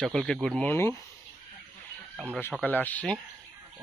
সকলকে good morning. আমরা সকালে আসছি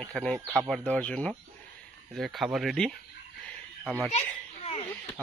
এখানে খাবার দেওয়ার জন্য। যে খাবার রেডি,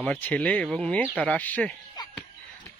আমার ছেলে এবং মেয়ে তারা আসছে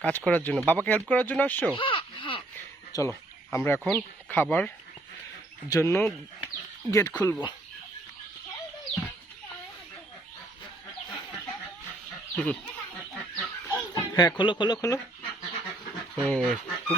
কাজ করার জন্য। বাবাকে হেল্প করার জন্য আসছো? চলো আমরা এখন খাবার জন্য গেট খুলবো। হ্যাঁ, খোলো খোলো খোলো।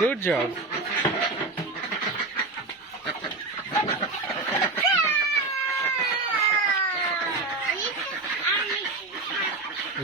Good job.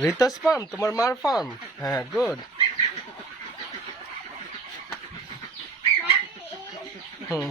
রিতাস ফার্ম, তোমার মার ফার্ম? হ্যাঁ, গুড।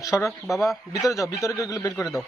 সরো বাবা, ভিতরে যাও, ভিতরে গিয়ে ওইগুলো বের করে দাও।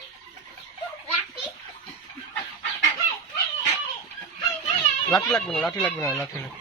লাঠি লাগবে না, লাঠি লাগবে না, লাঠি লাগবে।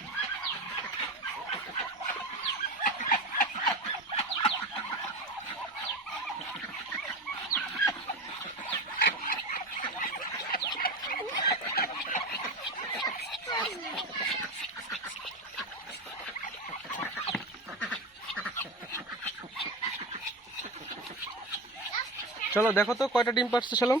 চলো দেখো তো কয়টা ডিম পারছে সালাম।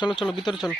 চলো চলো ভিতরে চলো।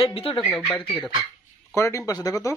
এই ভিতরে দেখো না, বাইরে থেকে দেখো কয়টা ডিম পারছে দেখো তো।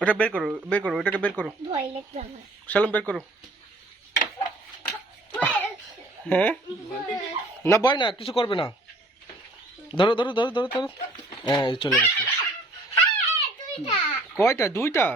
ওটা বের করো, বের করো, ওটাকে বের করো। সালাম বের করো। হ্যাঁ না, ভয় না, কিছু করবে না। ধরো ধরো ধরো ধরো ধরো। হ্যাঁ চলে গেছে। কয়টা? দুইটা?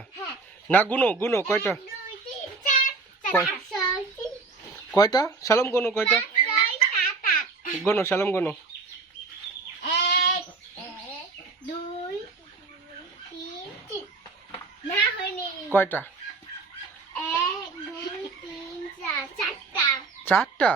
না গুনো গুনো কয়টা? কয়টা সালাম গোনো? কয়টা গোনো সালাম গোনো? কয়টা? চারটা।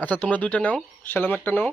আচ্ছা তোমরা দুইটা নাও, সালাম একটা নাও।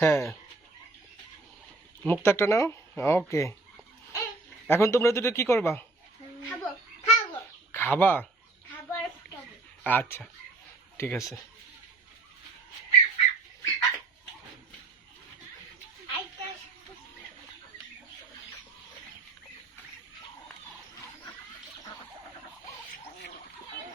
হ্যাঁ, মুক্তা একটা নাও। ওকে, এখন তোমরা দুটো কি করবা? খাবা? আচ্ছা ঠিক আছে।